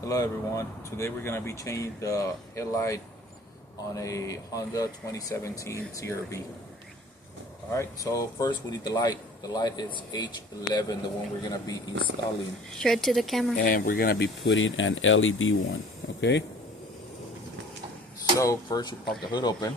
Hello everyone. Today we're going to be changing the headlight on a Honda 2017 CRV. Alright, so first we need the light. The light is H11, the one we're going to be installing. Show it to the camera. And we're going to be putting an LED one, okay? So first you pop the hood open.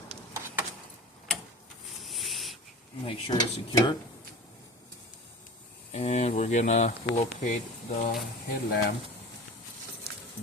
Make sure it's secured. And we're going to locate the headlamp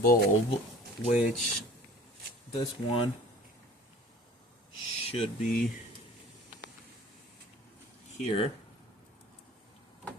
bulb, which this one should be here. I'm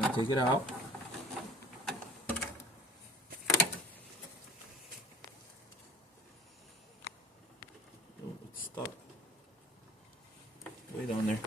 gonna take it out. Oh, it's stuck way down there.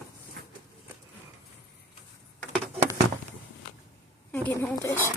I can hold this.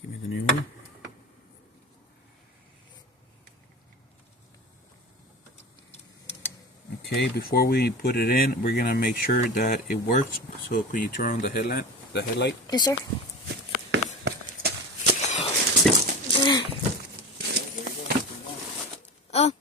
Give me the new one. Okay, before we put it in, we're gonna make sure that it works. So can you turn on the headlight? Yes, sir. Oh.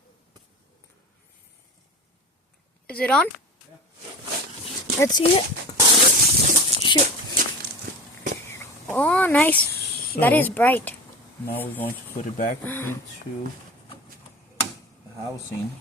Is it on? Yeah. Let's see it. Shoot. Oh, nice. So, that is bright. Now we're going to put it back into the housing.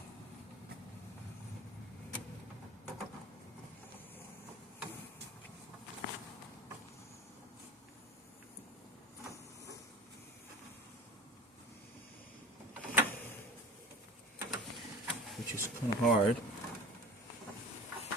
Which is kind of hard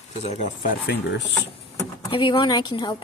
because I got fat fingers. If you want, I can help.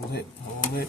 Hold it, hold it.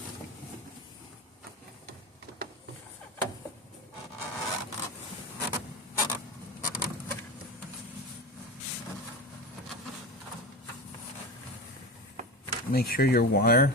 Make sure your wire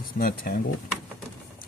is not tangled.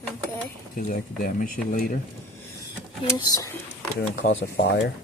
Okay. Because I could damage it later. Yes. It will cause a fire.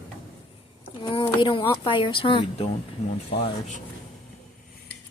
Oh, we don't want fires, huh? We don't want fires.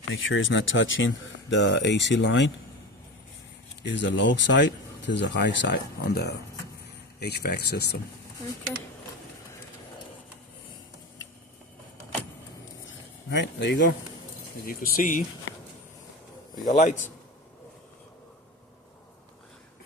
Make sure it's not touching the AC line. This is the low side. This is the high side on the HVAC system. Okay. Alright, there you go. As you can see, we got lights.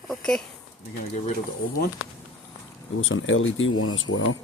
Okay. We're going to get rid of the old one. It was an LED one as well.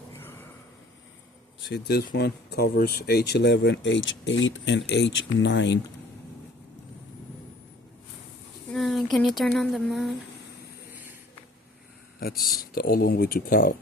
See, this one covers H11, H8, and H9. Can you turn on the mod? That's the old one we took out.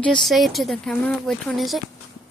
Just say it to the camera. Which one is it?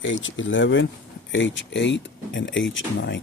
H11, H8, and H9.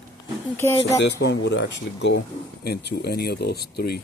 Okay. So this one would actually go into any of those three.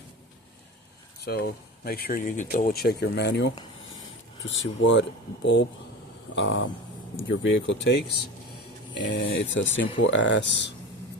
So make sure you double check your manual to see what bulb your vehicle takes, and it's as simple as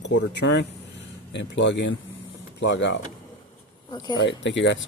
quarter turn and plug in, plug out. Okay. Alright, thank you guys.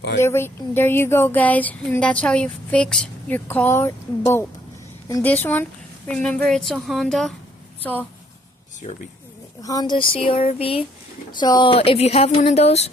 Bye. There you go, guys, and that's how you fix your car bulb. And this one, remember, it's a Honda, so CRV. Honda CRV. So if you have one of those,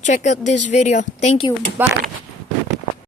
check out this video. Thank you. Bye.